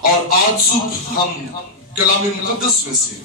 اور آج صبح ہم کلام مقدس میں سے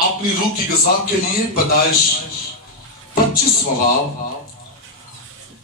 اپنی روح کی غذا کے لیے پیدائش 25واں باب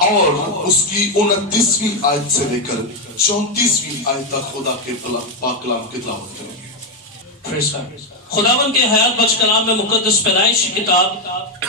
اور اس کی 29ویں آیت سے لے کر 34ویں آیت تک خدا کے پاک کلام کی تلاوت کریں گے۔ خداوند کے حیات بخش کلام میں مقدس پیدائش کی کتاب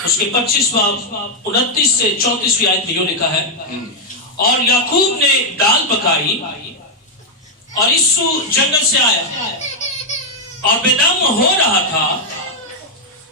اس کے 25 باب 29 سے 34ویں آیت میں یوں لکھا ہے، اور یعقوب نے دال پکائی اور عیسو جنگل سے آیا اور بے دم ہو رہا تھا،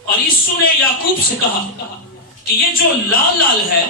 اور عیسو نے یعقوب سے کہا کہ یہ جو لال لال ہے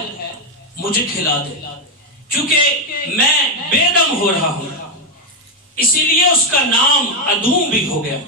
مجھے کھلا دے، کیونکہ میں بے دم ہو رہا ہوں۔ اسی لیے اس کا نام ادوم بھی ہو گیا۔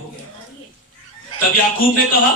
تب یعقوب نے کہا،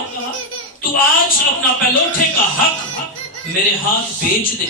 تو آج اپنا پہلوٹھے کا حق میرے ہاتھ بیچ دے۔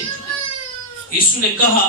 یسوع نے کہا،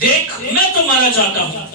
دیکھ میں تو مارا جاتا ہوں،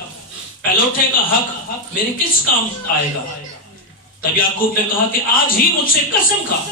پہلوٹھے کا حق میرے کس کام آئے گا؟ تب یعقوب نے کہا کہ آج ہی مجھ سے قسم کھا۔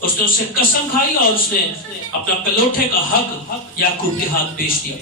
اس نے اس سے قسم کھائی اور اس نے اپنا پہلوٹھے کا حق یعقوب کے ہاتھ بیچ دیا۔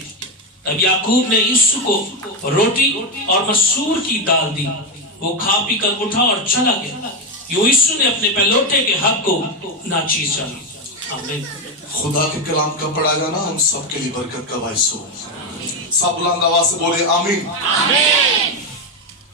تب یعقوب نے یسوع کو روٹی اور مسور کی دال دی، وہ کھا پی کر اٹھا اور چلا گیا۔ یوں یسوع نے اپنے پہلوٹھے کے حق کو ناچیز جانا۔ آمین۔ خدا کے کلام کا پڑھا جانا ہم سب کے لیے برکت کا باعث ہو۔ سب بلند آواز سے بولے آمین۔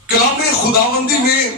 کلام خداوندی میں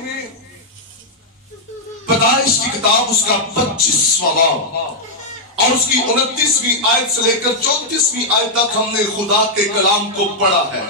پیدائش کی کتاب اس کا 25واں باب اور اس کی 29ویں آیت سے لے کر 34ویں آیت تک ہم نے خدا کے کلام کو پڑھا ہے،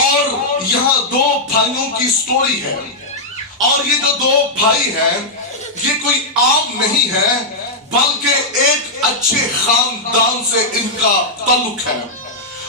اور یہاں دو بھائیوں کی سٹوری ہے، اور یہ جو دو بھائی ہیں یہ کوئی عام نہیں ہے بلکہ ایک اچھے خاندان سے ان کا تعلق ہے،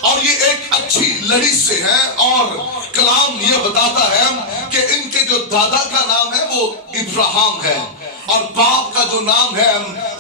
اور یہ ایک اچھی لڑی سے ہے، اور کلام یہ بتاتا ہے کہ ان کے جو دادا کا نام ہے وہ ابراہیم ہے، اور باپ کا جو نام ہے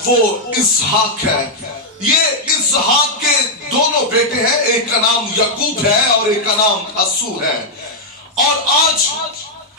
وہ اسحاق ہے۔ یہ اسحاق کے دونوں بیٹے ہیں، ایک کا نام یعقوب ہے اور ایک کا نام عیسو ہے۔ اور آج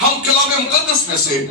ہم کلام مقدس میں سے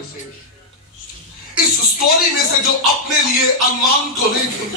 اس سٹوری میں سے جو اپنے لیے عنوان کو لیں گے،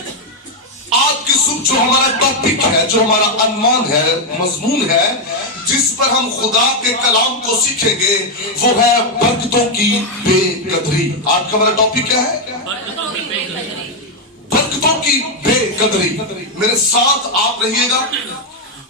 آج کی صبح جو ہمارا ٹاپک ہے، جو ہمارا عنوان ہے، مضمون ہے جس پر ہم خدا کے کلام کو سیکھیں گے، وہ ہے برکتوں کی بے قدری۔ آج کا ہمارا ٹاپک کیا ہے؟ برکتوں کی بے قدری۔ میرے ساتھ آپ رہیے گا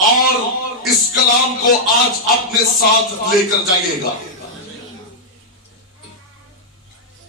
اور اس کلام کو آج اپنے ساتھ لے کر جائیے گا۔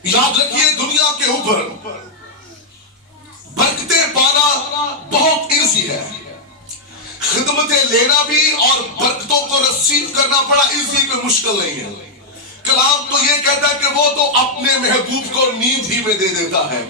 یاد رکھیے، دنیا کے اوپر برکتیں پانا بہت ایزی ہے، خدمتیں لینا بھی اور برکتوں کو ریسیو کرنا بڑا ایزی، کوئی مشکل نہیں ہے۔ کلام تو یہ کہتا ہے کہ وہ تو اپنے محبوب کو نیند ہی میں دے دیتا ہے۔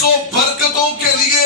سو برکتوں کے لیے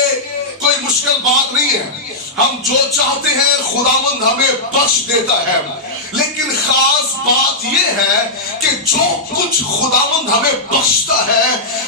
کوئی مشکل بات نہیں ہے، ہم جو چاہتے ہیں خداوند ہمیں بخش دیتا ہے، لیکن خاص بات یہ ہے کہ جو کچھ خداوند ہمیں بخشتا ہے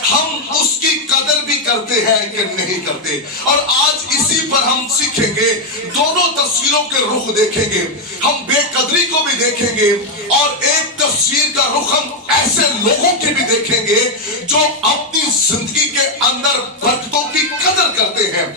ہم اس کی قدر بھی کرتے ہیں کہ نہیں کرتے۔ اور آج اسی پر ہم سیکھیں گے، دونوں تصویروں کے رخ دیکھیں گے، ہم بے قدری کو بھی دیکھیں گے، اور ایک تفسیر کا رخ ہم ایسے لوگوں کے بھی دیکھیں گے جو اپنی زندگی کے اندر برکتوں کی قدر کرتے ہیں۔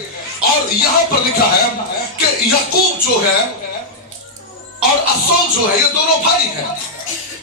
اور یہاں پر لکھا ہے کہ یعقوب جو ہے اور عیسو جو ہے، یہ دونوں بھائی ہیں۔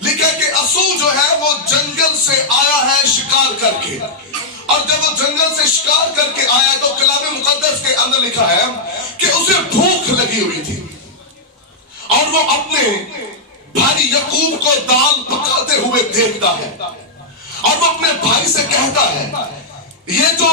لکھا کہ عیسو جو ہے وہ جنگل سے آیا ہے شکار کر کے، اور جب وہ جنگل سے شکار کر کے آیا تو کلام مقدس کے اندر لکھا ہے کہ اسے بھوک لگی ہوئی تھی، اور وہ اپنے بھائی یعقوب کو دال پکاتے ہوئے دیکھتا ہے، اور وہ اپنے بھائی سے کہتا ہے، یہ جو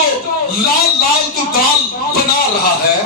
لال لال تو دال بنا رہا ہے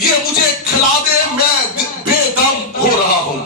یہ مجھے کھلا دے، میں بے دم ہو رہا ہوں۔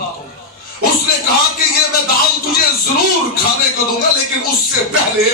اس نے کہا کہ یہ میں دال تجھے ضرور کھانے کو دوں گا، لیکن اس سے پہلے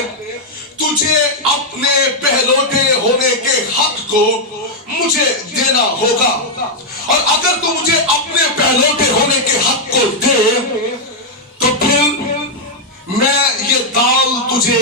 تجھے اپنے پہلوٹے ہونے کے حق کو مجھے دینا ہوگا، اور اگر تو مجھے اپنے پہلوٹے ہونے کے حق کو دے تو پھر میں یہ دال تجھے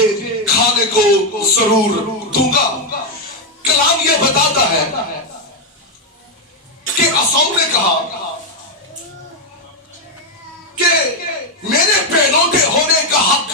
کھانے کو ضرور دوں گا۔ کلام یہ بتاتا ہے کہ عیسو نے کہا کہ میرے پہلوٹے ہونے کا حق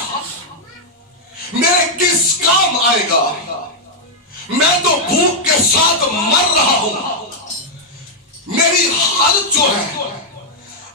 میرے کس کام آئے گا؟ میں تو بھوک کے ساتھ مر رہا ہوں، میری حالت جو ہے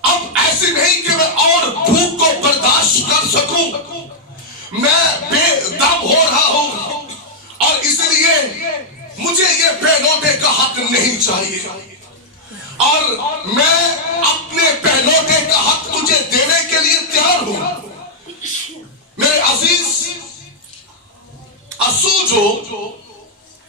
اب अब ऐसे नहीं कि मैं और भूख को बर्दाश्त कर सकूं, मैं बेदम हो रहा हूं और इसलिए मुझे ये पहलौठे का हक नहीं चाहिए और मैं अपने पहलौठे का हक तुझे देने के लिए तैयार हूं। मेरे अजीज, असू जो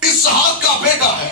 इसहाक का बेटा है,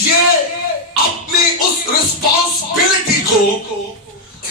ये अपनी उस रिस्पॉन्सिबिलिटी को,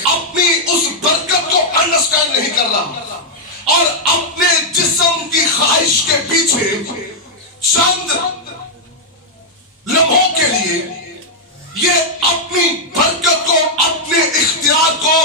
अपनी उस बरकत को अंडरस्टैंड नहीं कर रहा और अपने जिस्म की ख्वाहिश के पीछे चंद लम्हों के लिए ये अपनी बरकत को, अपने इख्तियार को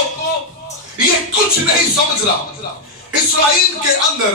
ये कुछ नहीं समझ रहा। इस्राइल के अंदर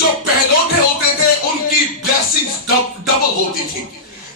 जो पहलौठे होते थे उनकी ब्लेसिंग्स डबल होती थी।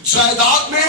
जायदाद में,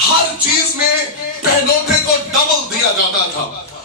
हर चीज में पहलौठे को डबल दिया जाता था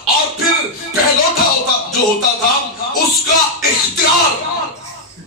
और फिर पहलौठा जो होता था उसका इख्तियार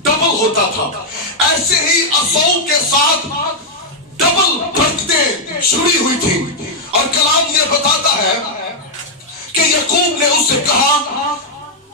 डबल होता था। ऐसे ही असौ के साथ डबल बरकतें जुड़ी हुई थी और कलाम ये बताता है कि याकूब ने उससे कहा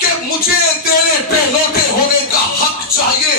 कि मुझे तेरे पहलौठे होने का हक चाहिए।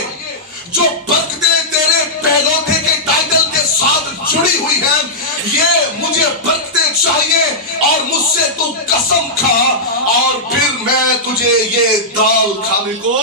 जो बरकतें तेरे पहलौठे के टाइटल के साथ जुड़ी हुई हैं, ये मुझे बरकतें चाहिए और मुझसे तू कसम खा और फिर मैं तुझे ये दाल खाने को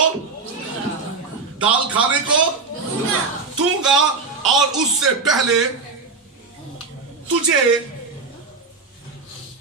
दूंगा और उससे पहले तुझे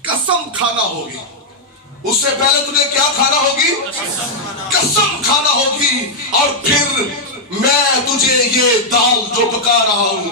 कसम खाना होगी। उससे पहले तुझे क्या खाना होगी? कसम खाना होगी और फिर मैं तुझे ये दाल जो पका रहा हूं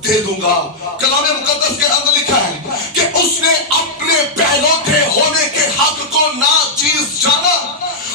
दे दूंगा। कलाम मुकद्दस के अंदर लिखा है कि उसने अपने पहलौठे होने के हक को ना चीज जाना,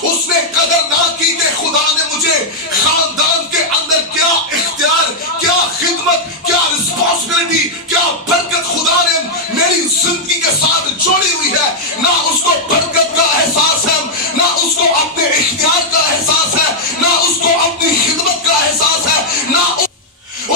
उसने कदर ना की कि खुदा ने मुझे खानदान के अंदर क्या इख्तियार, क्या खिदमत, क्या रिस्पॉन्सिबिलिटी, क्या बरकत खुदा ने मेरी जिंदगी के साथ जोड़ी हुई है। ना उसको बरकत का एहसास है, ना उसको अपने इख्तियार का एहसास है, ना उसको अपनी खिदमत का एहसास है, ना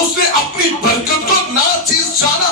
उसने अपनी बरकत को ना चीज जाना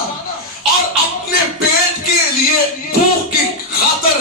और अपने पेट के लिए, भूख की खातर,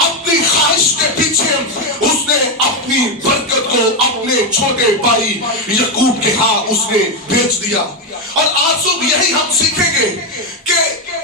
अपनी ख्वाहिश के पीछे उसने अपनी बरकत को अपने छोटे भाई याकूब के हाथ उसने बेच दिया। और आज सुबह यही हम सीखेंगे कि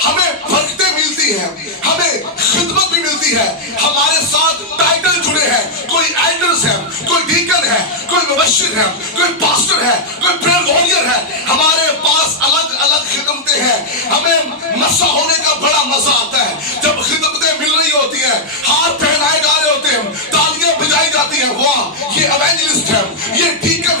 हमें बरकतें मिलती हैं, हमें खिदमत भी मिलती है, हमारे साथ टाइटल जुड़े हैं, कोई एल्डर्स है, कोई डीकन है, कोई मुबश्शिर है, कोई पास्टर है, कोई प्रेयर वॉरियर है, हमारे पास अलग अलग खिदमतें हैं। हमें मसा होने का बड़ा मजा आता है जब खिदमतें मिल रही होती हैं, हाथ पहनाए जा रहे होते हैं, तालियां बजाई जाती हैं, वाह ये एवेंजलिस्ट है, ये डीकन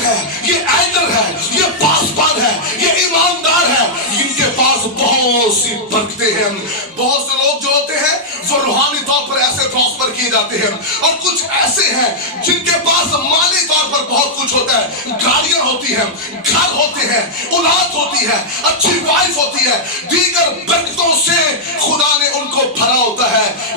है, ये एल्डर है, ये पासवान है, ये ईमानदार है, इनके पास बहुत सी बरकतें हैं। बहुत से लोग जो होते हैं वो रूहानी तौर पर ऐसे प्रॉस्पर किए जाते हैं और कुछ ऐसे हैं जिनके पास माली तौर पर बहुत कुछ होता है, गाड़ियां होती हैं, घर होते हैं, औलाद होती है, अच्छी वाइफ होती है, दीगर बरकतों से खुदा ने उनको भरा होता है।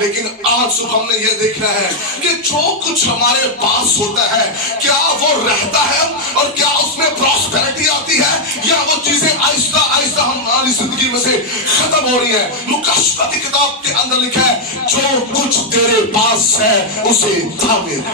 लेकिन आज सुबह हमने ये देखना है कि जो कुछ हमारे पास होता है क्या वो रहता है और क्या उसमें प्रॉस्पेरिटी आती है या वो चीजें आहिस्ता आहिस्ता हमारी जिंदगी में से खत्म हो रही है। मुकाशफा की किताब के अंदर लिखा है जो कुछ तेरे पास है उसे थामे रह।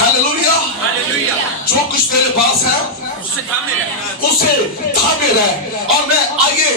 हालेलुया, जो कुछ तेरे पास है उसे थामे रह। और मैं आइए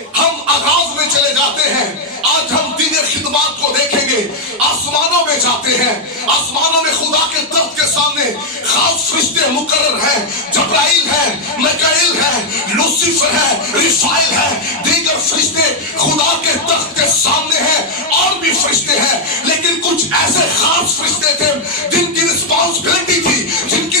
हम आगाज में चले जाते हैं। आज हम दीगर खिदमत को देखेंगे। आसमानों में जाते हैं, आसमानों में खुदा के तख्त के सामने खास फरिश्ते मुकर्रर हैं। जब्राइल है, मिकाईल है, लूसीफर है, रिफाइल है, दीगर फरिश्ते खुदा के तख्त के सामने हैं और भी फरिश्ते हैं। लेकिन कुछ ऐसे खास फरिश्ते थे जिनकी रिस्पॉन्सिबिलिटी थी, जिनकी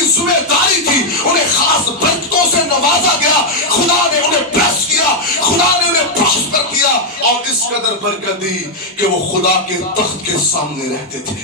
जिम्मेदारी थी, उन्हें खास बरकतों से नवाजा गया। खुदा ने उन्हें ब्लेस किया, खुदा ने उन्हें प्रॉस्पर किया और इस कदर बरकत दी कि वो खुदा के तख्त के सामने रहते थे।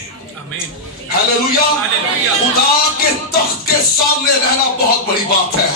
हालेलुया, खुदा के तख्त के सामने रहना बहुत बड़ी बात है।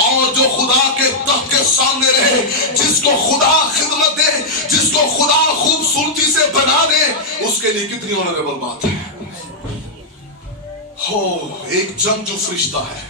और जो खुदा के तख्त के सामने रहे, जिसको खुदा खिदमत दे, जिसको खुदा खूबसूरती से बना दे, उसके लिए कितनी ऑनरेबल बात है। हो एक जंगजू फरिश्ता है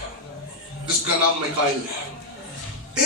जिसका नाम मिकाईल है,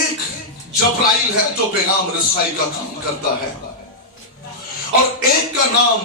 एक जब्राइल है जो पैगाम रसाई का काम करता है, और एक का नाम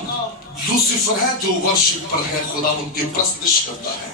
लूसीफर है जो वर्शिपर है, खुदा उनकी प्रस्तुति करता है।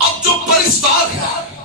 अब जो परिस्तार है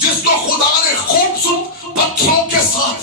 जिसको खुदा ने खूबसूरत पत्थरों के साथ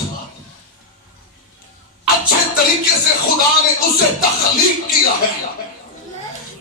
अच्छे तरीके से खुदा ने उसे तख्लीक किया है।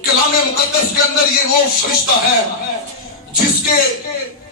कलाम मुकद्दस के अंदर ये वो फरिश्ता है जिसके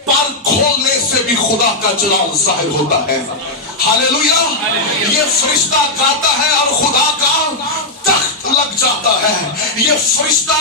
पर खोलने से भी खुदा का जलाल जाहिर होता है। हालेलुया। ये फरिश्ता गाता है और खुदा का तख्त लग जाता है। ये फरिश्ता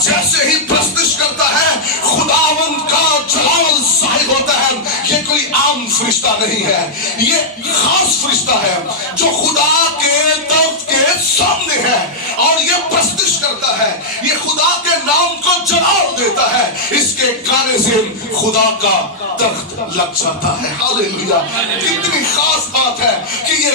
जैसे ही प्रस्तुत करता है खुदावंद का जलाल जाहिर होता है। ये कोई आम फरिश्ता नहीं है, ये खास फरिश्ता है जो खुदा के तख्त के सामने है और ये प्रस्तुत करता है, ये खुदा के नाम को जलाल देता है। इसके गाने से खुदा का तख्त लग जाता है। हालेलुया। कितनी खास बात है कि ये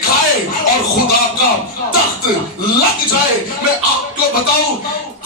गाए और खुदा का तख्त लग जाए। मैं आपको बताऊं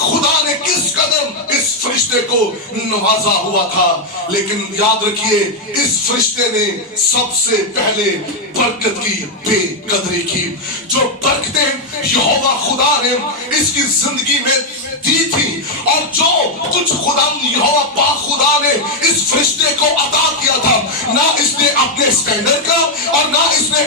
खुदा ने किस कदर इस फरिश्ते को नवाजा हुआ था, लेकिन याद रखिए इस फरिश्ते ने सबसे पहले बरकत की बेकदरी की। जो बरकतें यहोवा खुदा ने इसकी जिंदगी में दी थी और जो कुछ खुदा यहोवा पाक खुदा ने इस फरिश्ते को अता किया था, ना इसने अपने स्टैंडर्ड का और ना इसने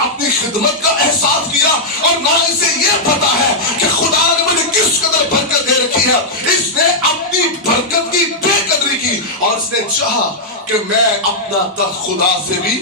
अपनी खिदमत का एहसास किया और ना इसे ये पता है कि खुदा ने मुझे किस कदर बरकत दे रखी है। इसने अपनी बरकत की बेकदरी की और इसने चाहा कि मैं अपना तख्त खुदा से भी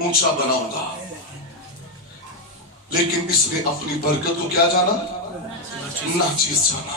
ऊंचा बनाऊंगा, लेकिन इसने अपनी बरकत को क्या जाना, नाचीज जाना।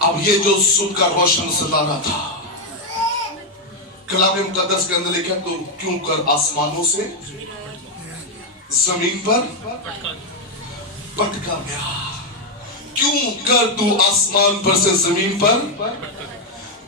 अब ये जो सुनकर रोशन सितारा था, कलाम मुकद्दस के अंदर लिखा तो क्यों कर आसमानों से जमीन पर पटका गया, क्यों कर तू आसमान पर से जमीन पर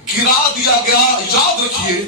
गिरा दिया गया। याद रखिए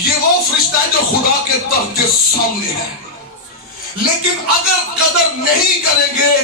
ये वो फरिश्ता है जो खुदा के तख्त के सामने है, लेकिन अगर कदर नहीं करेंगे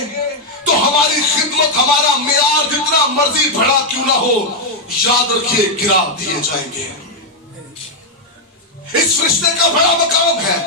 तो हमारी खिदमत, हमारा मेयार जितना मर्जी बड़ा क्यों ना हो, याद रखिए गिरा दिए जाएंगे। इस फरिश्ते का बड़ा मकाम है,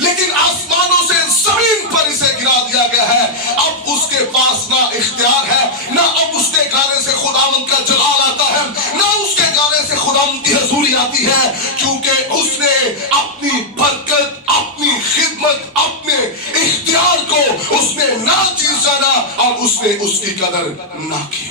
लेकिन आसमानों से जमीन पर इसे गिरा दिया गया है। अब उसके पास ना इख्तियार है, ना अब उसके गाने से खुदावंद का जलाल आता है, ना उसके गाने से खुदावंद की हजूरी आती है, क्योंकि उसने अपनी बरकत, अपनी खिदमत, अपने इख्तियार को उसने ना चीज जाना और उसने उसकी कदर ना की।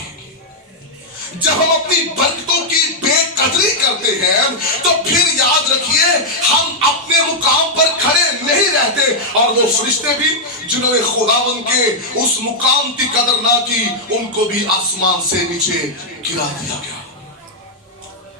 जब हम अपनी बरकतों की बेकदरी करते हैं तो फिर याद रखिए हम अपने मुकाम पर खड़े नहीं रहते, और वो फरिश्ते भी जिन्होंने खुदावंद के उस मुकाम की कदर ना की, उनको भी आसमान से नीचे गिरा दिया गया।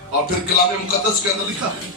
और फिर कलाम मुकद्दस के अंदर लिखा है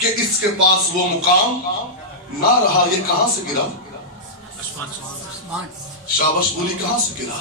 कि इसके पास वो मुकाम ना रहा। ये कहां से गिरा? शाबाश बोली, कहां से गिरा?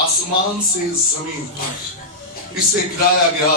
आसमान से जमीन पर इसे गिराया गया,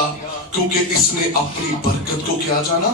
क्योंकि इसने अपनी बरकत को क्या जाना,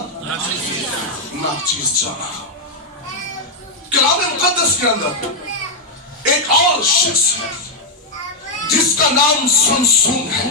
नाचीज जाना। कलाम मुकद्दस के अंदर एक और शख्स है जिसका नाम समसून है,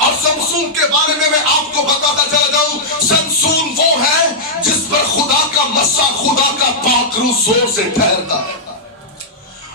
और समसून के बारे में मैं आपको बताता चला जाऊं। समसून वो है जिस पर खुदा का मस्सा, खुदा का पाक रूह जोर से ठहरता है,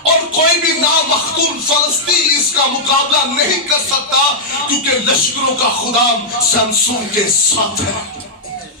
और कोई भी नामख्तून फलस्तीन इसका मुकाबला नहीं कर सकता, क्योंकि लश्करों का खुदा समसून के साथ है।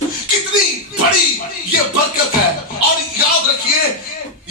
कितनी बड़ी ये बरकत है। और याद रखिए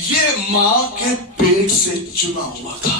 ये मां के पेट से चुना हुआ था।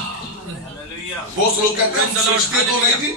बहुत लोग कहते हैं फरिश्ते तो नहीं थी,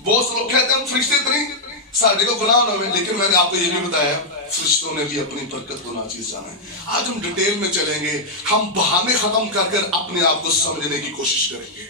बहुत लोग कहते हैं फरिश्ते तो नहीं, साढ़े को गुनाह ना हुए, लेकिन मैंने आपको ये भी बताया फरिश्तों ने भी अपनी बरकत को नाचीज जाना है। आज हम डिटेल में चलेंगे, हम बहाने खत्म कर अपने आप को समझने की कोशिश करेंगे।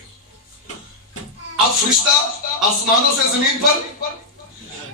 अब फरिश्ता आसमानों से जमीन पर,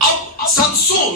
अब समसून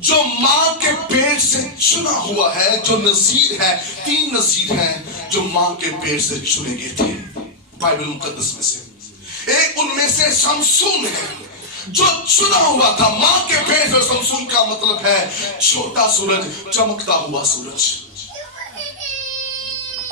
जो मां के पेट से चुना हुआ है, जो नजीर है, 3 नजीर हैं जो मां के पेट से चुने गए थे बाइबल मुकद्दस में से। एक उनमें से समसून है जो चुना हुआ था मां के पेट से। समसून का मतलब है छोटा सूरज, चमकता हुआ सूरज।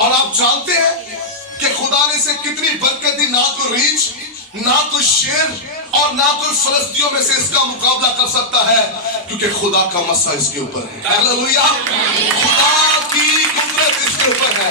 और आप जानते हैं कि खुदा ने इसे कितनी बरकत दी, ना कोई रीछ, ना कोई शेर, और ना कोई फलस्तियों में से इसका मुकाबला कर सकता है, क्योंकि खुदा का मसा इसके ऊपर है। हालेलुया, खुदा की कुदरत इसके ऊपर है।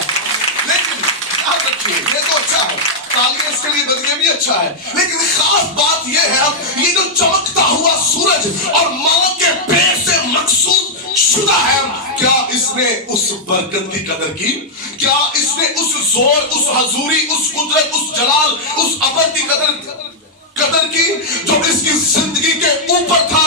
लेकिन याद रखिए, ये तो अच्छा है, तालियां इसके लिए बजने भी अच्छा है, लेकिन खास बात ये है, ये जो चमकता हुआ सूरज और मां के पेट से मकसूद शुदा है, क्या इसने उस बरकत की कदर की? क्या इसने उस जोर, उस हजूरी, उस कुदरत, उस जलाल, उस अबर की कदर की जो इसकी जिंदगी के ऊपर था?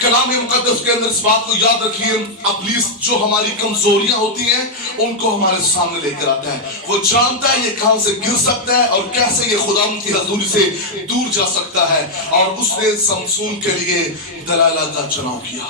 कलाम मुकद्दस के अंदर इस बात को याद रखिए, इब्लीस जो हमारी कमजोरियां होती हैं उनको हमारे सामने लेकर आता है। वो जानता है ये कहां से गिर सकता है और कैसे ये खुदा की हजूरी से दूर जा सकता है, और उसने समसून के लिए दलाला का चुनाव किया।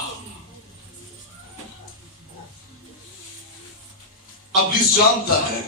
इब्लीस जानता है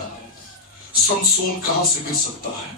समसून कहां से गिर सकता है,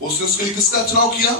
उसने उसके लिए किसका चुनाव किया?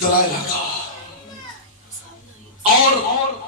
दलाला का। और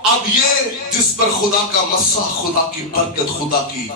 अब ये जिस पर खुदा का मस्सा, खुदा की बरकत, खुदा की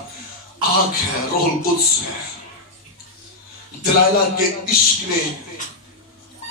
आंख है, रूहुल कुद्स है, दलाला के इश्क ने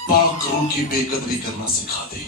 पाक रूह की बेकदरी करना सिखा दी।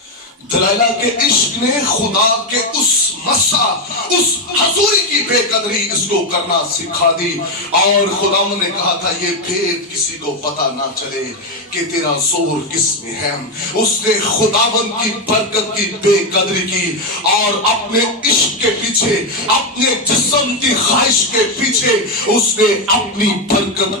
दलाला के इश्क ने खुदा के उस मस्सा, उस हजूरी की बेकदरी इसको करना सिखा दी। और खुदा ने कहा था ये भेद किसी को पता ना चले कि तेरा जोर किस में है। उसने खुदावंद की बरकत की बेकदरी की और अपने इश्क के पीछे, अपने जिस्म की ख्वाहिश के पीछे उसने अपनी बरकत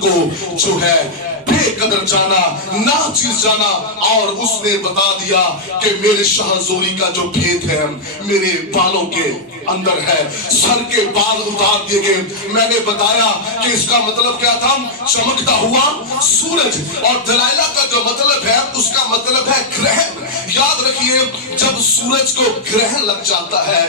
को जो है बेकदर जाना, ना चीज जाना, और उसने बता दिया कि मेरे शाहजोरी का जो भेद है मेरे बालों के अंदर है। सर के बाल उतार दिए गए। मैंने बताया कि इसका मतलब क्या था? चमकता हुआ सूरज। और दलाइला का जो मतलब है उसका मतलब है ग्रहण। याद रखिए, जब सूरज को ग्रहण लग जाता है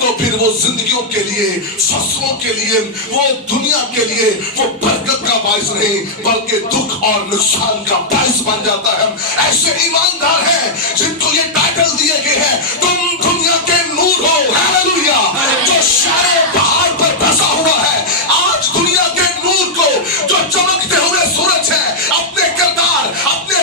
तो फिर वो जिंदगियों के लिए, फसलों के लिए, वो दुनिया के लिए वो बरकत का बायस नहीं बल्कि दुख और नुकसान का बायस बन जाता है। ऐसे ईमानदार हैं जिनको ये टाइटल दिए गए हैं, तुम दुनिया के नूर हो। हालेलुया, जो शारे पहाड़ पर बसा हुआ है, आज दुनिया के नूर को जो चमकते हुए सूरज है, अपने किरदार, अपने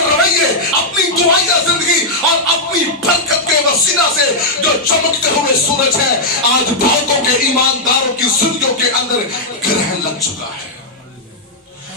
रवैये, अपनी दुआया जिंदगी और अपनी बरकत के वसीला से जो चमकते हुए सूरज है, आज बहुतों के ईमानदारों की जिंदगियों के अंदर ग्रहण लग चुका है।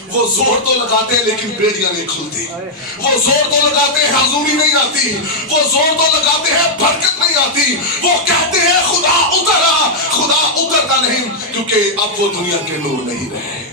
वो जोर तो लगाते हैं लेकिन बेड़ियां नहीं खुलती। वो जोर तो लगाते हैं, हजूरी नहीं आती। वो जोर तो लगाते हैं, बरकत नहीं आती। वो कहते हैं खुदा उतरा, खुदा उतरता नहीं, क्योंकि अब वो दुनिया के नूर नहीं रहे।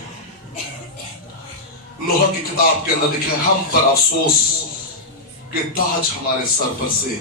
नूह की किताब के अंदर लिखा है, हम पर अफसोस कि ताज हमारे सर पर से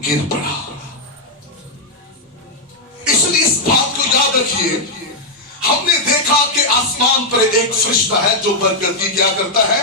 गिर पड़ा। इसलिए इस बात को याद रखिए, हमने देखा कि आसमान पर एक फरिश्ता है जो बरकत की क्या करता है?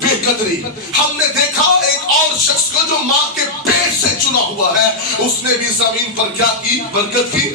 बेकदरी। हमने देखा एक और शख्स को जो मां के पेट से चुना हुआ है, उसने भी जमीन पर क्या की? बरकत की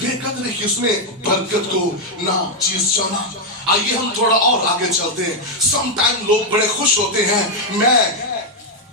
बेकदरी की। उसने बरकत को ना चीज जाना। आइए हम थोड़ा और आगे चलते हैं। समटाइम लोग बड़े खुश होते हैं, मैं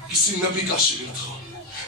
किसी नबी का शागिर्द हूं,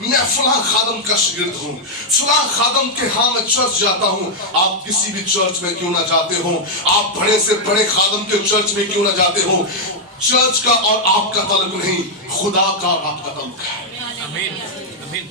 मैं फलां खादम का शागिर्द हूं, फलां खादम के हां मैं चर्च जाता हूं। आप किसी भी चर्च में क्यों ना जाते हो, आप बड़े से बड़े खादम के चर्च में क्यों ना जाते हो, चर्च का और आपका ताल्लुक नहीं, खुदा का और आपका ताल्लुक है। आमीन।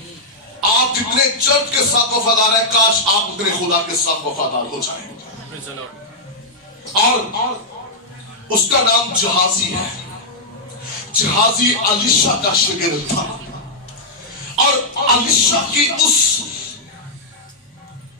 आप जितने चर्च के साथ वफादार है, काश आप उतने खुदा के साथ वफादार हो जाएं। और उसका नाम जहाजी है। जहाजी अलीशा का शागिर्द था और अलीशा की उस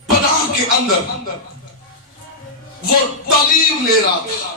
पनाह के अंदर वो तालीम ले रहा था।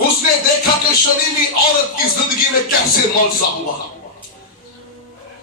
उसने देखा कि शरीरी औरत की जिंदगी में कैसे मौलसा हुआ।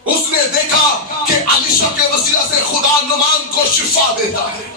उसने देखा कि अलीशा के वसीला से खुदा नुमान को शिफा देता है।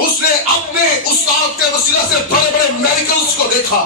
उसने अपने उस्ताद के वसीला से बड़े बड़े मेडिकल्स को देखा,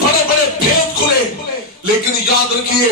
बड़े बड़े भेद खुले। लेकिन याद रखिए,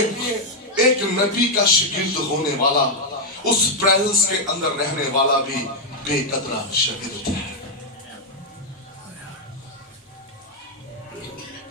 एक नबी का शागिर्द होने वाला, उस प्रेजेंस के अंदर रहने वाला भी बेकदरा शागिर्द है।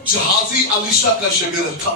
जहाजी अलीशा का शागिर्द था,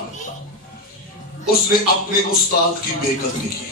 उसने अपने उस्ताद की बेकदरी की।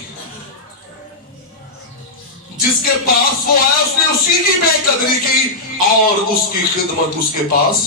جس کے پاس وہ آیا اس نے اسی کی بے قدری کی اور اس کی خدمت اس کے پاس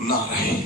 نہ رہی.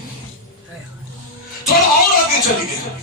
تھوڑا اور آگے چلی گئے.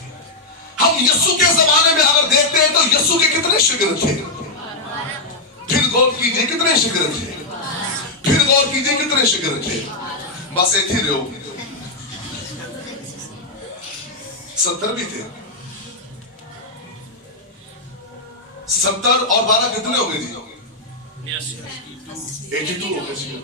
ہم یسوع کے زمانے میں اگر دیکھتے ہیں تو یسوع کے کتنے شاگرد تھے؟ پھر غور کیجئے کتنے شاگرد تھے؟ پھر غور کیجئے کتنے شاگرد تھے؟ بس ایتھے رہو 70 بھی تھے. 70 اور 12 کتنے ہو گئے جی؟ 82 ہو گئے جی.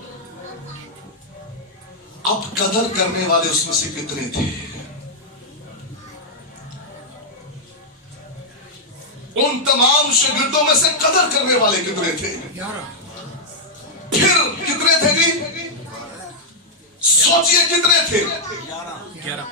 اب قدر کرنے والے اس میں سے کتنے تھے؟ ان تمام شاگردوں میں سے قدر کرنے والے کتنے تھے؟ پھر کتنے تھے جی؟ سوچئے کتنے تھے؟ 11.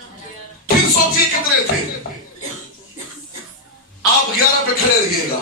پھر سوچئے کتنے تھے؟ آپ 11 پہ کھڑے رہیے گا.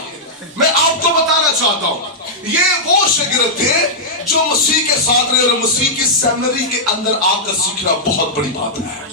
میں آپ کو بتانا چاہتا ہوں یہ وہ شاگرد تھے جو مسیح کے ساتھ رہے اور مسیح کی سیمنری کے اندر آ کر سیکھنا بہت بڑی بات ہے.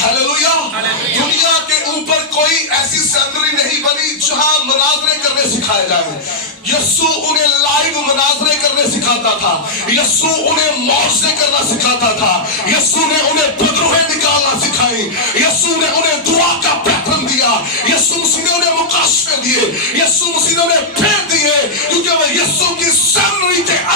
ہیلیلویا. دنیا کے اوپر کوئی ایسی سیمنری نہیں بنی جہاں مناظرے کرنے سکھائے جائیں. یسوع انہیں لائیو مناظرے کرنے سکھاتا تھا. یسوع انہیں معجزے کرنا سکھاتا تھا. یسوع نے انہیں بدروہیں نکالنا سکھائی. یسوع نے انہیں دعا کا پیٹرن دیا. یسوع مسیح نے انہیں مکاشفے دیے. یسوع مسیح نے انہیں پھیر دیے کیونکہ وہ یسوع کی سیمنری کے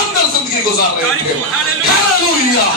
اندر زندگی گزار رہے تھے. ہیلیلویا.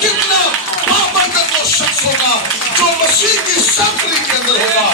کتنا بابرکت وہ شخص ہوگا جو مسیح کی سیمنری کے اندر ہوگا.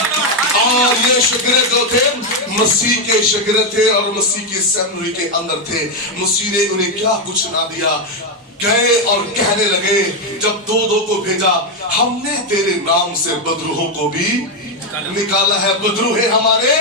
اور یہ شاگرد جو تھے مسیح کے شاگرد تھے اور مسیح کی سیمنری کے اندر تھے. مسیح نے انہیں کیا کچھ نہ دیا. گئے اور کہنے لگے جب 2 کو بھیجا ہم نے تیرے نام سے بدروہوں کو بھی نکالا ہے. بدروہیں ہمارے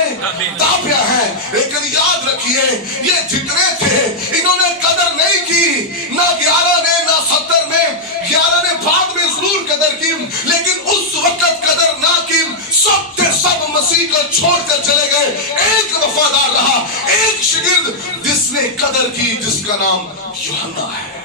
تابع ہیں. لیکن یاد رکھیے یہ جتنے تھے انہوں نے قدر نہیں کی. نہ 11 نے نہ 70 نے. 11 نے بعد میں ضرور قدر کی لیکن اس وقت قدر نہ کی. سب کے سب مسیح کو چھوڑ کر چلے گئے. ایک وفادار رہا. ایک شاگرد جس نے قدر کی جس کا نام یوحنا ہے.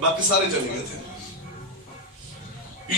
باقی سارے چلے گئے تھے.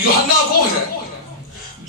یوحنا وہ ہے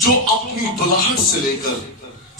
جو اپنی بلاہٹ سے لے کر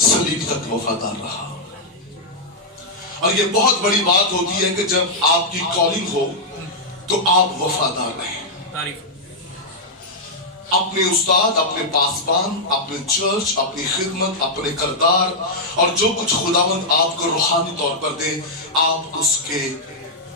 صلیب تک وفادار رہا. اور یہ بہت بڑی بات ہوتی ہے کہ جب آپ کی کالنگ ہو تو آپ وفادار رہیں. اپنے استاد, اپنے پاسبان, اپنے چرچ, اپنی خدمت, اپنے کردار اور جو کچھ خداوند آپ کو روحانی طور پر دے آپ اس کے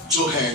جو ہے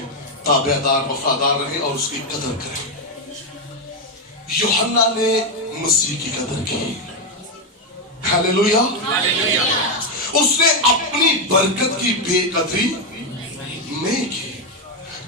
تابع دار وفادار رہیں اور اس کی قدر کریں. یوحنا نے مسیح کی قدر کی. ہیلیلویا. اس نے اپنی برکت کی بے قدری نہیں کی.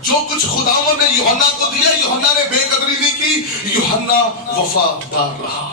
جو کچھ خداوند نے یوحنا کو دیا یوحنا نے بے قدری نہیں کی. یوحنا وفادار رہا.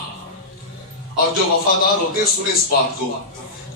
اور جو وفادار ہوتے ہیں سنیں اس بات کو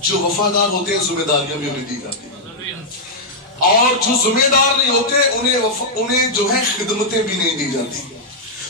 جو وفادار ہوتے ہیں ذمہ داریاں بھی انہیں دی جاتی ہیں. اور جو ذمہ دار نہیں ہوتے انہیں جو ہے خدمتیں بھی نہیں دی جاتی.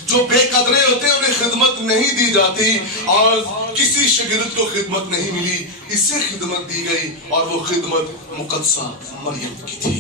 جو بے قدرے ہوتے ہیں انہیں خدمت نہیں دی جاتی. اور کسی شاگرد کو خدمت نہیں ملی اسے خدمت دی گئی اور وہ خدمت مقدسہ مریم کی تھی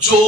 جو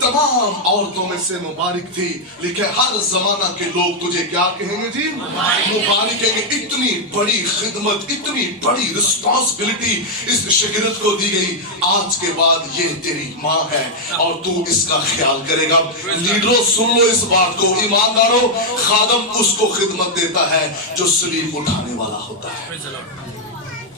تمام عورتوں میں سے مبارک تھی. لیکن ہر زمانہ کے لوگ تجھے کیا کہیں گے جی؟ مبارک کہیں گے. اتنی بڑی خدمت اتنی بڑی رسپانسبلٹی اس شاگرد کو دی گئی. آج کے بعد یہ تیری ماں ہے اور تو اس کا خیال کرے گا. لیڈروں سن لو اس بات کو. ایمانداروں خادم اس کو خدمت دیتا ہے جو صلیب اٹھانے والا ہوتا ہے.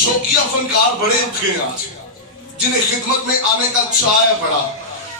شوقیہ فنکار بڑے اٹھ گئے آج جنہیں خدمت میں آنے کا چاہے پڑا.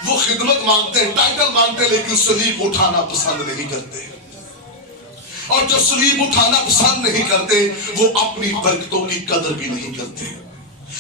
وہ خدمت مانگتے ہیں ٹائٹل مانگتے ہیں لیکن صلیب اٹھانا پسند نہیں کرتے. اور جو صلیب اٹھانا پسند نہیں کرتے وہ اپنی برکتوں کی قدر بھی نہیں کرتے.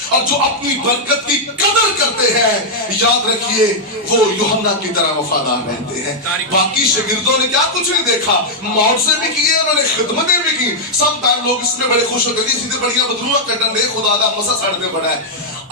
اور جو اپنی برکت کی قدر کرتے ہیں یاد رکھیے وہ یوحنا کی طرح وفادار رہتے ہیں. باقی شاگردوں نے کیا کچھ نہیں دیکھا. معجزے بھی کیے انہوں نے خدمتیں بھی کی. سم ٹائم لوگ اس میں بڑے خوش ہوتے ہیں سیدھے بڑھیا بدروہ کٹن دے خدا دا مسا سڑتے بڑا ہے.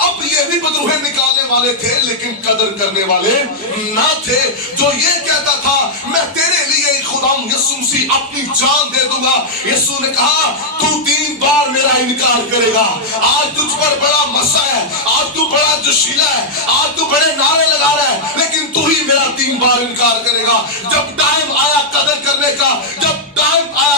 اب یہ بھی بدروہیں نکالنے والے تھے لیکن قدر کرنے والے نہ تھے. جو یہ کہتا تھا میں تیرے لیے خداوند یسوع مسیح اپنی جان دے دوں گا. یسوع نے کہا تو 3 بار میرا انکار کرے گا. آج تجھ پر بڑا مسا ہے. آج تو بڑا جوشیلا ہے. آج تو بڑے نعرے لگا رہا ہے لیکن تو ہی میرا 3 بار انکار کرے گا. جب ٹائم آیا قدر کرنے کا جب ٹائم آیا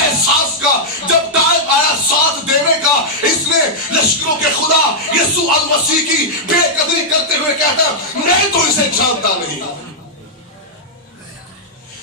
احساس کا جب ٹائم آیا ساتھ دینے کا اس نے لشکروں کے خدا یسوع अल मसीह की बेकदरी करते हुए कहता मैं तो इसे जानता नहीं,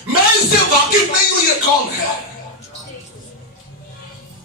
मैं इससे वाकिफ नहीं हूं, ये कौन है।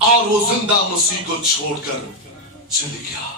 और वो जिंदा मसीह को छोड़कर चली गया।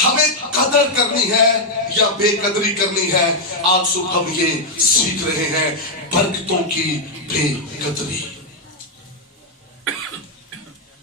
हमें कदर करनी है या बेकदरी करनी है, आज सुबह हम ये सीख रहे हैं, बरकतों की बेकदरी।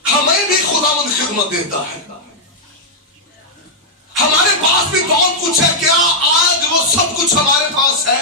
हमें भी खुदावंद खिदमत देता है, हमारे पास भी बहुत कुछ है, क्या आज वो सब कुछ हमारे पास है?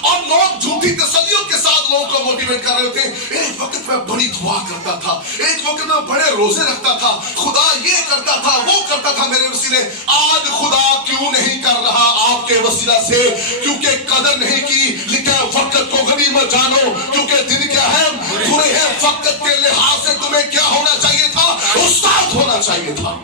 और लोग झूठी तसल्लियों के साथ लोगों को मोटिवेट कर रहे थे। एक वक्त में बड़ी दुआ करता था, एक वक्त में बड़े रोजे रखता था, खुदा ये करता था वो करता था मेरे वसीले। आज खुदा क्यों नहीं कर रहा आपके वसीला से? क्योंकि कदर नहीं की। लिखा है वक्त को गनीमत जानो, क्योंकि दिन क्या है बुरे हैं। वक्त के लिहाज से तुम्हें क्या होना चाहिए था? उस्ताद होना चाहिए था।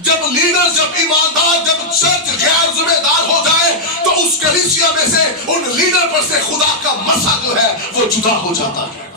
जब लीडर, जब ईमानदार, जब चर्च गैर जिम्मेदार हो जाए तो उस कलीसिया में से, उन लीडर पर से खुदा का मसा जो है वो जुदा हो जाता है।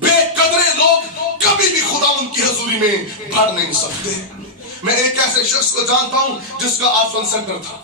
बेकदरे लोग कभी भी खुदा उनकी हजूरी में बढ़ नहीं सकते। मैं एक ऐसे शख्स को जानता हूं जिसका ऑर्फन सेंटर था,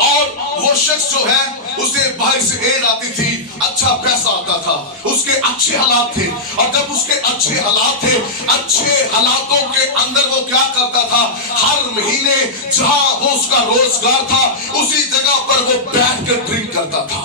और वो शख्स जो है उसे बाहर से एड आती थी, अच्छा पैसा आता था, उसके अच्छे हालात थे। और जब उसके अच्छे हालात थे, अच्छे हालातों के अंदर वो क्या करता था, हर महीने जहां वो उसका रोजगार था उसी जगह पर वो बैठ कर ड्रिंक करता था,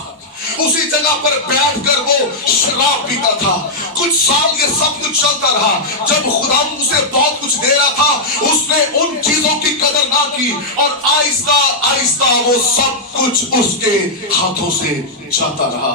उसी जगह पर बैठकर वो शराब पीता था। कुछ साल ये सब कुछ चलता रहा। जब खुदा उसे बहुत कुछ दे रहा था, उसने उन चीजों की कदर ना की, और आहिस्ता आहिस्ता वो सब कुछ उसके हाथों से जाता रहा।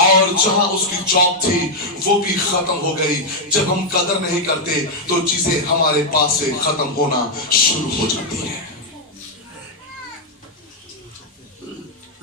और जहां उसकी जॉब थी वो भी खत्म हो गई। जब हम कदर नहीं करते तो चीजें हमारे पास से खत्म होना शुरू हो जाती है।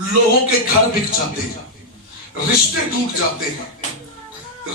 लोगों के घर बिक जाते हैं, रिश्ते टूट जाते हैं,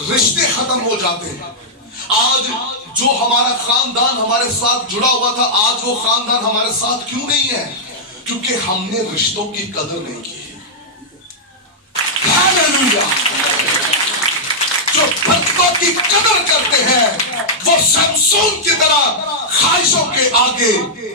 रिश्ते खत्म हो जाते हैं। आज जो हमारा खानदान हमारे साथ जुड़ा हुआ था, आज वो खानदान हमारे साथ क्यों नहीं है? क्योंकि हमने रिश्तों की कदर नहीं की। हालेलुया। जो बरकतों की कदर करते हैं वो शमसून की तरह ख्वाहिशों के आगे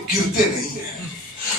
गिरते नहीं है,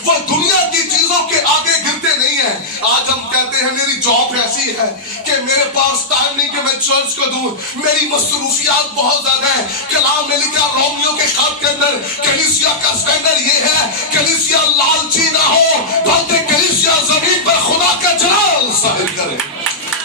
वो दुनिया की चीजों के आगे गिरते नहीं है। आज हम कहते हैं मेरी जॉब ऐसी है कि मेरे पास टाइम नहीं कि मैं चर्च को दूं, मेरी मसरूफियात बहुत ज्यादा है। कलाम में लिखा रोमियो के खत के अंदर, कलीसिया का स्टैंडर्ड ये है, कलीसिया लालची ना हो बल्कि कलीसिया जमीन पर खुदा का जलाल जाहिर करे।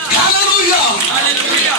हालेलुया।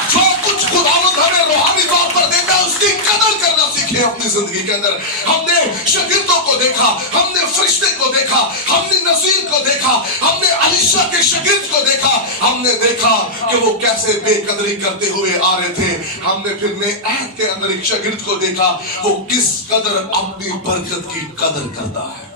जो कुछ खुदावंद हमें रूहानी तौर पर देता है उसकी कदर करना सीखे अपनी जिंदगी के अंदर। हमने शागिर्दों को देखा, हमने फरिश्ते को देखा, हमने नज़ीर को देखा, हमने अलीशा के शागिर्द को देखा, हमने देखा कि वो कैसे बेकदरी करते हुए आ रहे थे। हमने फिर नए अहद के अंदर एक शागिर्द को देखा, वो किस कदर अपनी बरकत की कदर करता है।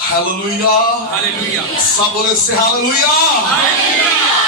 हालेलुया। हालेलुया। सब बोले से हालेलुया।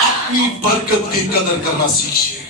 अपनी बरकत की कदर करना सीखिए।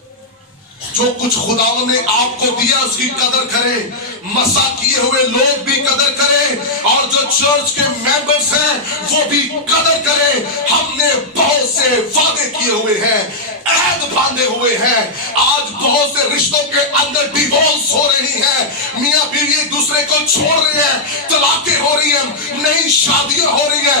जो कुछ खुदावंद ने आपको दिया उसकी कदर करें, मसा किए हुए लोग भी कदर करें, और जो चर्च के मेंबर्स हैं वो भी कदर करें। हमने बहुत से वादे किए हुए हैं, ऐद बांधे हुए हैं। आज बहुत से रिश्तों के अंदर डिवोर्स हो रही है, मियां बीवी एक दूसरे को छोड़ रहे हैं, तलाकें हो रही हैं, नई शादियां हो रही है,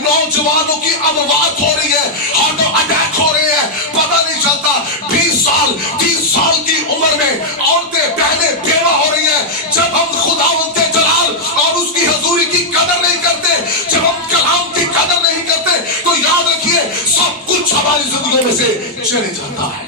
नौजवानों की अमवात हो रही है, हार्ट अटैक हो रहे हैं। पता नहीं चलता 20 साल 30 साल की उम्र में औरतें बहनें बेवा हो रही हैं। जब हम खुदावंद के जलाल और उसकी हजूरी की कदर नहीं करते, जब हम कलाम की कदर नहीं करते, तो याद रखिए सब कुछ हमारी जिंदगी में से चले जाता है।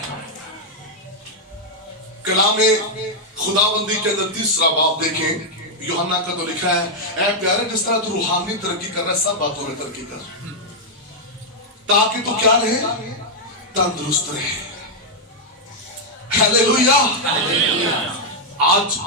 कलाम में खुदाबंदी के अंदर 3रा बाब देखें, यूहन्ना का तो लिखा है, ऐ प्यारे जिस तरह तू रूहानी तरक्की कर रहा है सब बातों में तरक्की कर, ताकि तू क्या रहे, तंदुरुस्त रहे। हालेलुया। आज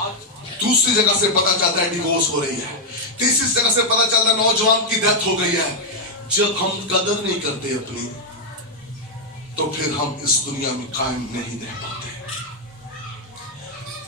दूसरी जगह से पता चलता है डिवोर्स हो रही है, तीसरी जगह से पता चलता है नौजवान की डेथ हो गई है। जब हम कदर नहीं करते अपनी, तो फिर हम इस दुनिया में कायम नहीं रह पाते।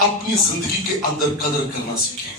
अपनी जिंदगी के अंदर कदर करना सीखें।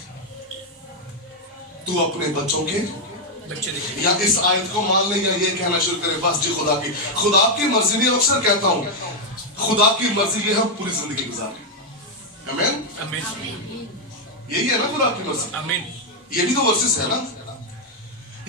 तू अपने बच्चों के या इस आयत को मान ले या ये कहना शुरू करें बस जी खुदा की मर्जी नहीं। अक्सर कहता हूं खुदा की मर्जी ये हम पूरी जिंदगी गुजारें। आमीन। यही है ना खुदा की मर्जी। आमीन। ये भी तो वर्सेस है ना।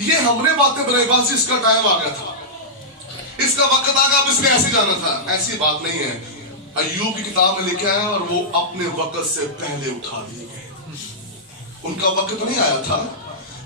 ये हमने बातें बनाई बस इसका टाइम आ गया था, इसका वक्त आ गया, अब इसने ऐसे जाना था। ऐसी बात नहीं है। अय्यूब की किताब में लिखा है और वो अपने वक्त से पहले उठा दिए गए। उनका वक्त नहीं आया था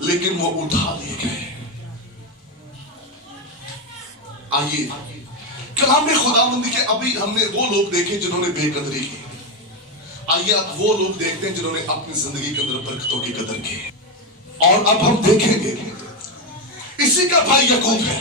लेकिन वो उठा लिए गए। आइए कलाम में खुदाबंदी के अभी हमने वो लोग देखे जिन्होंने बेकदरी की। आइए अब वो लोग देखते हैं जिन्होंने अपनी जिंदगी के अंदर बरकतों की कदर की। और अब हम देखेंगे इसी का भाई यकूब है।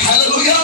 हालेलुया।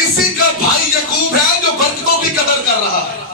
इसी का भाई यकूब है जो बरकतों की कदर कर रहा है।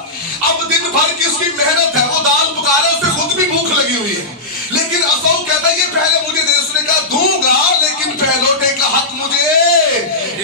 अब दिन भर की उसकी मेहनत है, वो दाल पका रहा है, उसे खुद भी भूख लगी हुई है, लेकिन असौ कहता है ये पहले मुझे दे। उसने कहा दूंगा लेकिन पहलौठे का हक मुझे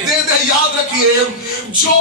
दे दे। याद रखिए जो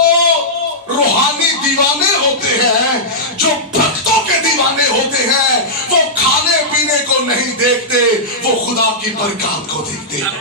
रूहानी दीवाने होते हैं, जो भक्तों के दीवाने होते हैं, वो खाने पीने को नहीं देखते, वो खुदा की बरकत को देखते हैं।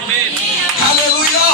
हालेलुया।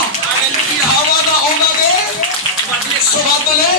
खावा ना होना दे स्वाद ले।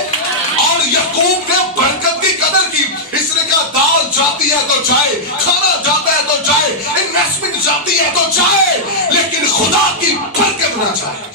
और यकूब ने बरकत की कदर की। इसने कहा दाल जाती है तो जाए, खाना जाता है तो जाए, इन्वेस्टमेंट जाती है तो जाए, लेकिन खुदा की बरकत ना जाए।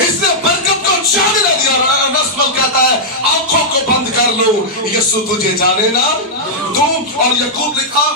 इसने बरकत को जाने ना दिया। नस्बल कहता है आंखों को बंद कर लो, यीशु तुझे जाने ना दूं। और यकूब लिखा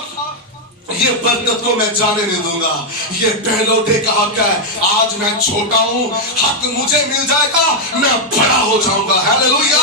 ये बरकत को मैं जाने नहीं दूंगा। ये पहलौठे का हक है। आज मैं छोटा हूं, हक मुझे मिल जाएगा, मैं बड़ा हो जाऊंगा। हालेलुया।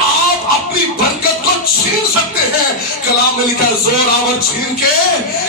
आप अपनी बरकत को छीन सकते हैं। कलाम में लिखा है जोर आवर छीन के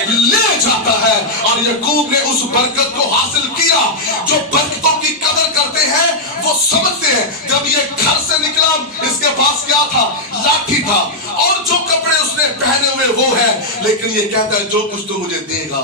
ले जाता है। और यकूब ने उस बरकत को हासिल किया। जो बरकतों की कदर करते हैं वो समझते हैं। जब ये घर से निकला इसके पास क्या था? लाठी था। और जो कपड़े उसने पहने हुए वो है, लेकिन ये कहता है जो कुछ तू मुझे देगा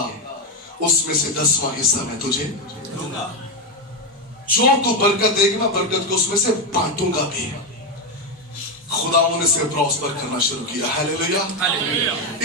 उसमें से 10वां हिस्सा मैं तुझे दूंगा। जो तू बरकत देगा मैं बरकत को उसमें से बांटूंगा भी। खुदाओं ने से प्रॉस्पर करना शुरू किया। हालेलुया।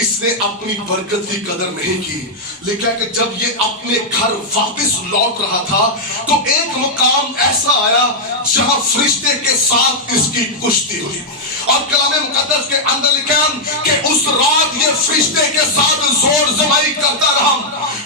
इसने अपनी बरकत की कदर नहीं की। लिखा कि जब ये अपने घर वापस लौट रहा था तो एक मुकाम ऐसा आया जहां फरिश्ते के साथ इसकी कुश्ती हुई। और कलाम मुकद्दस के अंदर लिखा कि उस रात ये फरिश्ते के साथ जोर जमाई करता रहा।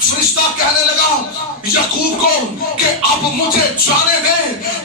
फरिश्ता कहने लगा यकूब को कि अब मुझे जाने दे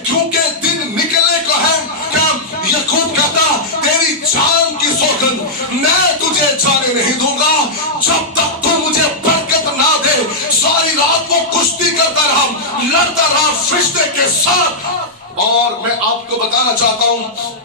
क्योंकि दिन निकलने को है। क्या यकूब कहता तेरी जान की सौगंध मैं तुझे जाने नहीं दूंगा जब तक तू मुझे बरकत ना दे। सारी रात वो कुश्ती करता रहा, लड़ता रहा फरिश्ते के साथ। और मैं आपको बताना चाहता हूं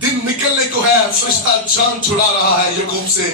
दिन निकलने को है, फरिश्ता जान छुड़ा रहा है यकूब से,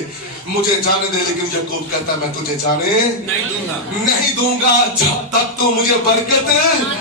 मुझे जाने दे। लेकिन यकूब कहता है मैं तुझे जाने नहीं दूंगा जब तक तू मुझे बरकत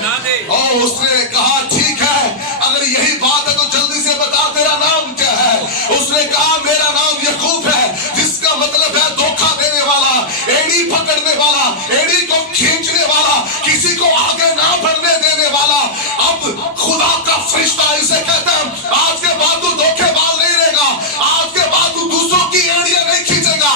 ना दे। और उसने कहा ठीक है अगर यही बात है तो जल्दी से बता तेरा नाम क्या है। उसने कहा मेरा नाम यकूब है, जिसका मतलब है धोखा देने वाला, एड़ी पकड़ने वाला, एड़ी को खींचने वाला, किसी को आगे ना बढ़ने देने वाला। अब खुदा का फरिश्ता इसे कहता है आज के बाद तू धोखेबाज नहीं रहेगा, आज के बाद तू दूसरों की एड़ियां नहीं खींचेगा,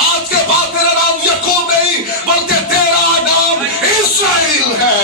आज के बाद तेरा नाम यकूब नहीं बल्कि तेरा नाम इस्राएल है।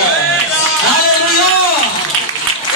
हालेलुया।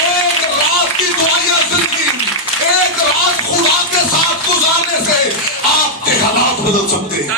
एक रात की दुआया जिंदगी, एक रात खुदा के साथ गुजारने से आपके हालात बदल सकते हैं।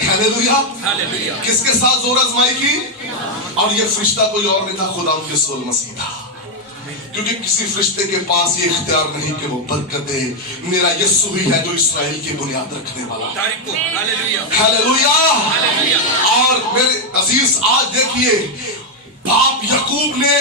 हालेलुया। किसके साथ जोर आजमाई की? और ये फरिश्ता कोई और नहीं था, खुदा के रसूल मसीह था। क्योंकि किसी फरिश्ते के पास ये इख्तियार नहीं कि वो बरकत दे। मेरा यीशु ही है जो इस्राएल की बुनियाद रखने वाला। हालेलुया। और मेरे अजीज आज देखिए बाप यकूब ने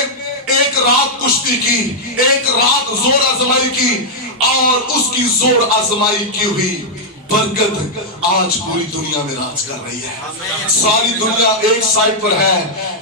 एक रात कुश्ती की, एक रात जोर आजमाई की, और उसकी जोर आजमाई की हुई बरकत आज पूरी दुनिया में राज कर रही है। सारी दुनिया एक साइड पर है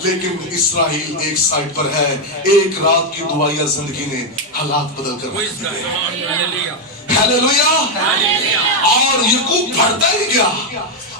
लेकिन इस्राएल एक साइड पर है। एक रात की दुआया जिंदगी ने हालात बदल कर रख दिए। हालेलुया। और यकूब बढ़ता ही गया।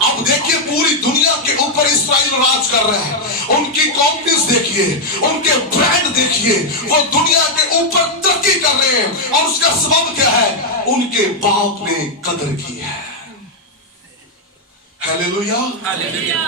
अब देखिए पूरी दुनिया के ऊपर इस्राएल राज कर रहे हैं। उनकी कंपनीज देखिए, उनके ब्रांड देखिए, वो दुनिया के ऊपर तरक्की कर रहे हैं। और उसका सबब क्या है? उनके बाप ने कदर की है। हालेलुया। हालेलुया।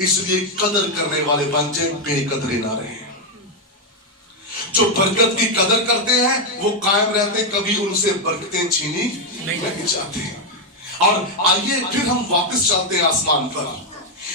इसलिए कदर करने वाले बन जाए, बेकदरे ना रहे। जो बरकत की कदर करते हैं वो कायम रहते, कभी उनसे बरकतें छीनी नहीं जाते। और आइए फिर हम वापस चलते हैं आसमान पर।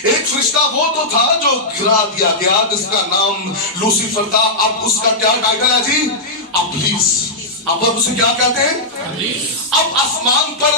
एक फरिश्ता वो तो था जो गिरा दिया गया, जिसका नाम लूसीफर था। अब उसका क्या टाइटल है जी? इब्लीस। अब उसे क्या कहते हैं? अब आसमान पर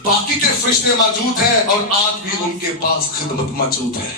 बाकी के फरिश्ते मौजूद हैं और आज भी उनके पास खिदमत मौजूद है।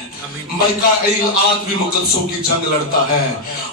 मीकाईल आज भी मुकद्दसों की जंग लड़ता है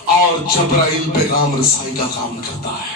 और जबराइल पैगाम रसाई का काम करता है।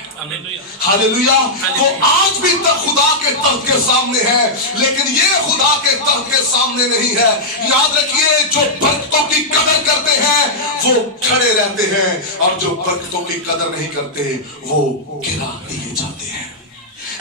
हालेलुया। वो आज भी तक खुदा के तख्त के सामने है, लेकिन ये खुदा के तख्त के सामने नहीं है। याद रखिए, जो बरकतों की कदर करते हैं वो खड़े रहते हैं, और जो बरकतों की कदर नहीं करते वो गिरा दिए जाते हैं।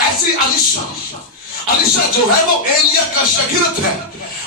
ऐसी अलीशा जो है वो एलिया का शागिर्द है,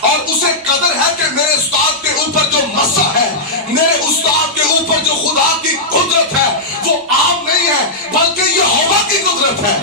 और उसे कदर है कि मेरे उस्ताद के ऊपर जो मसा है, मेरे उस्ताद के ऊपर जो खुदा की कुदरत है, वो आम नहीं है बल्कि यहोवा की कुदरत है।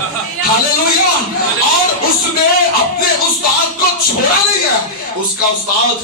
हालेलुया। और उसने अपने उस्ताद को छोड़ा नहीं है। उसका उस्ताद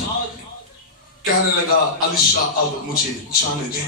कहने लगा, अलीशा अब मुझे जाने दे,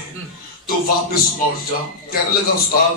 तो वापस लौट जा। कहने लगा, उस्ताद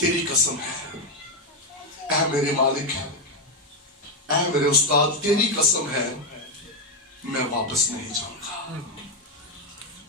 तेरी कसम है, ऐ मेरे मालिक, ऐ मेरे उस्ताद, तेरी कसम है, मैं वापस नहीं जाऊंगा।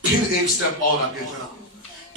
फिर एक स्टेप और आगे बढ़ा।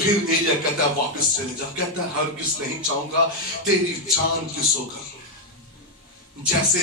फिर एलिया कहता है, वापस चले जा। कहता है, हरगिज़ नहीं चाहूंगा, तेरी जान की सौगंध। जैसे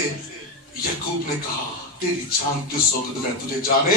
याकूब ने कहा, तेरी जान की सौगंध मैं तुझे जाने,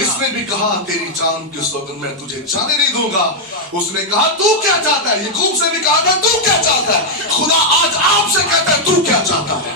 इसने भी कहा, तेरी जान की सौगंध मैं तुझे जाने नहीं दूंगा। उसने कहा, तू क्या चाहता है? याकूब से भी कहा था, तू क्या चाहता है? खुदा आज आपसे कहता है, तू क्या चाहता है?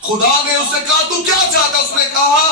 खुदा ने उसे कहा, तू क्या चाहता है? उसने कहा,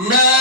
मैं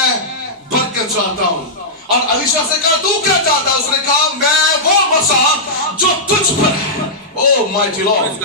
बरकत चाहता हूं। और अलीशा से कहा, तू क्या चाहता है? उसने कहा, मैं वो मसा जो तुझ पर है। ओह माइटी लॉर्ड,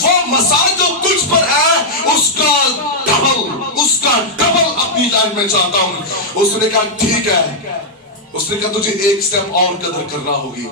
वो मसा जो तुझ पर है उसका डबल अपनी लाइफ में चाहता हूं। उसने कहा, ठीक है। उसने कहा, तुझे एक स्टेप और कदर करना होगी,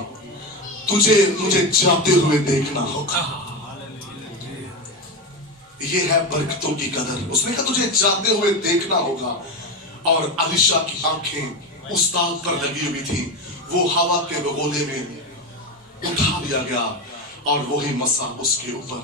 तुझे मुझे जाते हुए देखना होगा। ये है बरकतों की कदर। उसने कहा, तुझे जाते हुए देखना होगा। और अलीशा की आंखें उस्ताद पर लगी हुई थी। वो हवा के बगोले में उठा लिया गया और वही मसा उसके ऊपर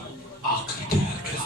आकर ठहर गया।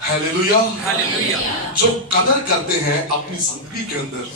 हालेलुया। हालेलुया। जो कदर करते हैं अपनी जिंदगी के अंदर,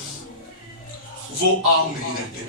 वो आम नहीं रहते।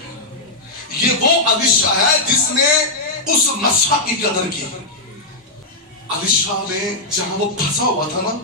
ये वो अलीशा है जिसने उस मसा की कदर की। अलीशा ने जहां वो फंसा हुआ था ना,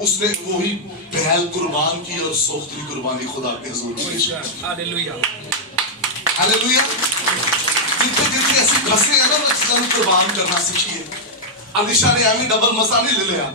उसने वही बैल कुर्बान की और सोख्तरी कुर्बानी खुदा के हुजूर में। हालेलुया। हालेलुया। जितने ऐसे फंसे हैं ना, बस कुर्बान करना सीखिए। अलीशा ने आमी डबल मसा नहीं ले लिया।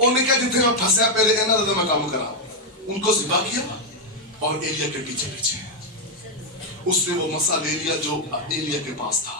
उन्हें क्या, जितने में फंसे पहले इन्हें मैं काम करा, उनको ज़िबा किया और एलिया के पीछे पीछे उसने वो मसा ले लिया जो एलिया के पास था।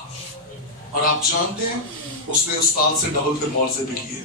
और आप जानते हैं, उसने उस्ताद से डबल फिर मौजे भी किए।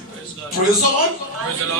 Praise the Lord.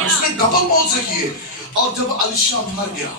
उसने डबल मौजे किए। और जब अलीशा मर गया,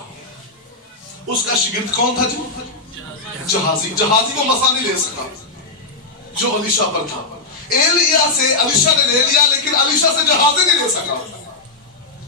उसका शागिर्द कौन था जी? जहाजी को मसा नहीं ले सका जो अलीशा पर था। एलिया से अलीशा ने ले लिया, लेकिन अलीशा से जहाजी नहीं ले सका।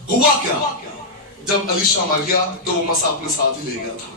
हुआ क्या? जब अलीशा मर गया तो वो मसा अपने साथ ही ले गया था।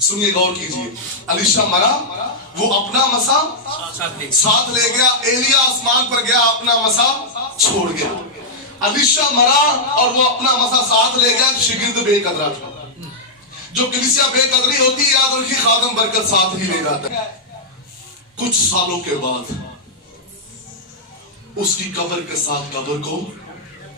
सुनिए, गौर कीजिए। अलीशा मरा, वो अपना मसा साथ ले गया। एलिया आसमान पर गया, अपना मसा छोड़ गया। अलीशा मरा और वो अपना मसा साथ ले गया। शागिर्द बेकदरा था। जो कलीसिया बेकदरी होती है, याद रखिए, खादम बरकत साथ ही ले जाता है। कुछ सालों के बाद उसकी कब्र के साथ कब्र को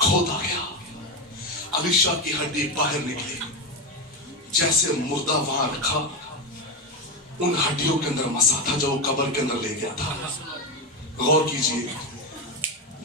खोदा गया। अलीशा की हड्डी बाहर निकली। जैसे मुर्दा वहां रखा, उन हड्डियों के अंदर मसा था जो वो कब्र के अंदर ले गया था। गौर कीजिए,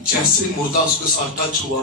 जैसे मुर्दा उसके साथ टच हुआ,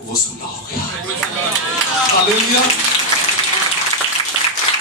वो जिंदा हो गया। हालेलुया।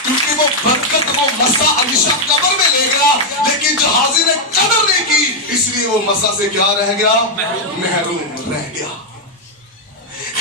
क्योंकि वो बरकत, वो मसा अलीशा कब्र में ले गया, लेकिन जहाजी ने कदर नहीं की, इसलिए वो मसा से क्या रह गया? महरूम रह गया।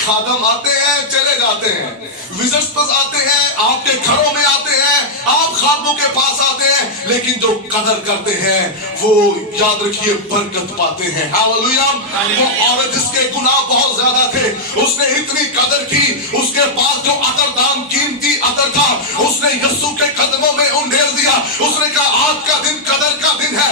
खादम आते हैं चले जाते हैं, विजिटर्स आते हैं, आपके घरों में आते हैं, आप खादमों के पास आते हैं, लेकिन जो कदर करते हैं वो याद रखिए बरकत पाते हैं। हालेलुया। वो औरत जिसके गुनाह बहुत ज्यादा थे, उसने इतनी कदर की, उसके पास जो अतर दाम कीमती अतर था, उसने यीशु के कदमों में उंडेल दिया। उसने कहा आज का दिन कदर का दिन है।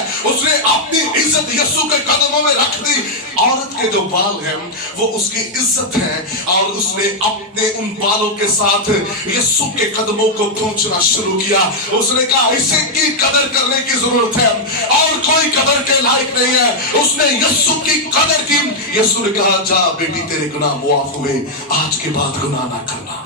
उसने अपनी इज्जत यीशु के कदमों में रख दी। औरत के जो बाल हैं वो उसकी इज्जत है, और उसने अपने उन बालों के साथ यीशु के कदमों को पहुंचना शुरू किया। उसने कहा इसे की कदर करने की जरूरत है, और कोई कदर के लायक नहीं है। उसने यीशु की कदर की। यीशु ने कहा जा बेटी तेरे गुनाह माफ हुए, आज के बाद गुनाह ना करना।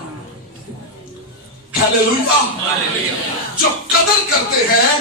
हालेलुया। जो कदर करते हैं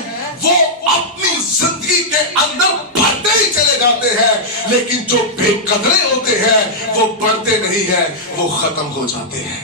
वो अपनी जिंदगी के अंदर बढ़ते ही चले जाते हैं, लेकिन जो बेकदरे होते हैं वो बढ़ते नहीं है, वो खत्म हो जाते हैं।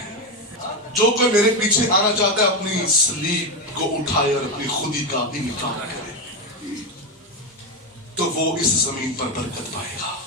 जो कोई मेरे पीछे आना चाहता है अपनी स्लीप को उठाए और अपनी खुदी का इनकार करे, तो वो इस जमीन पर बरकत पाएगा।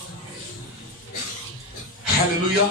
हालेलुया।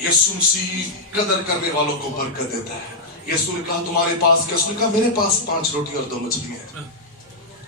यीशु मसीह कदर करने वालों को बरकत देता है। यीशु ने कहा तुम्हारे पास क्या? उसने कहा मेरे पास 5 रोटी और 2 मछलियां हैं।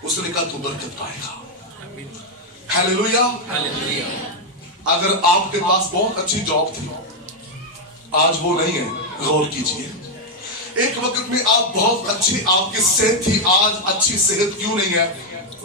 उसने कहा तू बरकत पाएगा। हालेलुया। अगर आपके पास बहुत अच्छी जॉब थी, आज वो नहीं है, गौर कीजिए। एक वक्त में आप बहुत अच्छी आपकी सेहत थी, आज अच्छी सेहत क्यों नहीं है?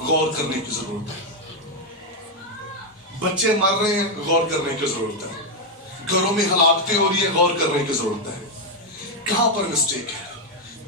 गौर करने की जरूरत है। बच्चे मर रहे हैं, गौर करने की जरूरत है। घरों में हलाकतें हो रही है, गौर करने की जरूरत है। कहां पर मिस्टेक है,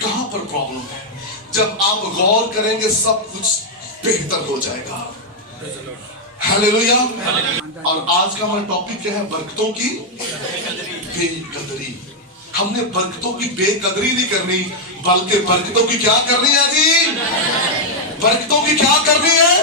कहां पर प्रॉब्लम है? जब आप गौर करेंगे सब कुछ बेहतर हो जाएगा। हालेलुया। और आज का हमारा टॉपिक क्या है? बरकतों की बेकदरी। हमने बरकतों की बेकदरी नहीं करनी, बल्कि बरकतों की क्या करनी है जी? बरकतों की क्या करनी है?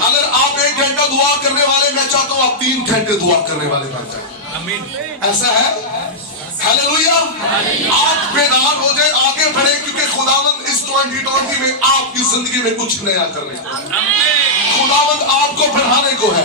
अगर आप 1 घंटा दुआ करने वाले, मैं चाहता हूं आप 3 घंटे दुआ करने वाले बन जाए। ऐसा है? हालेलुया। आप बेदार हो जाए, आगे बढ़े, क्योंकि खुदावंद इस 2020 में आपकी जिंदगी में कुछ नया करने को है। खुदावंद आपको बढ़ाने को है।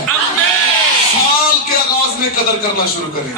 साल के आगाज में कदर करना शुरू करें।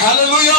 हालेलुया।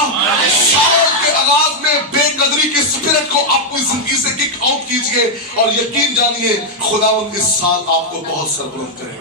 साल के आगाज में बेकदरी की स्पिरिट को अपनी जिंदगी से किक आउट कीजिए, और यकीन जानिए खुदावंद इस साल आपको बहुत सरबलंद करेगा।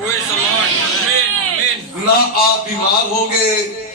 ना आप बीमार होंगे,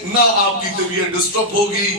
ना आपकी तबीयत डिस्टर्ब होगी,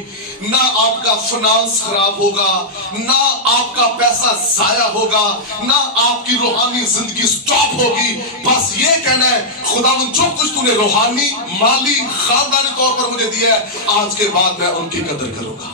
ना आपका फाइनेंस खराब होगा, ना आपका पैसा जाया होगा, ना आपकी रूहानी जिंदगी स्टॉप होगी। बस ये कहना है खुदावंद जो कुछ तूने रूहानी, माली, खानदानी तौर पर मुझे दिया है, आज के बाद मैं उनकी कदर करूंगा।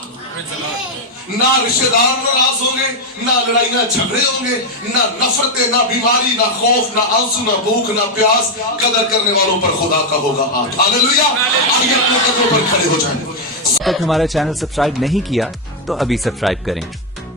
ना रिश्तेदार नाराज होंगे, ना लड़ाई, ना झगड़े होंगे, ना नफरतें, ना बीमारी, ना खौफ, ना आंसू, ना भूख, ना प्यास। कदर करने वालों पर खुदा का होगा हाथ। हालेलुया। आइए अपने कदमों पर खड़े हो जाएं। अब तक हमारा चैनल सब्सक्राइब नहीं किया तो अभी सब्सक्राइब करें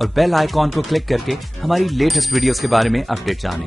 और बेल आइकॉन को क्लिक करके हमारी लेटेस्ट वीडियोस के बारे में अपडेट जानें।